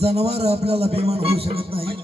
जनावर आपल्याला बेमान होऊ शकत नाही,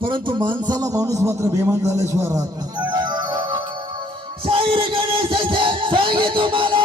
परंतु माणसाला माणूस मात्र बेमान झाल्याशिवाय राहत नाही. शाहीर गणेश सांगे तुम्हाला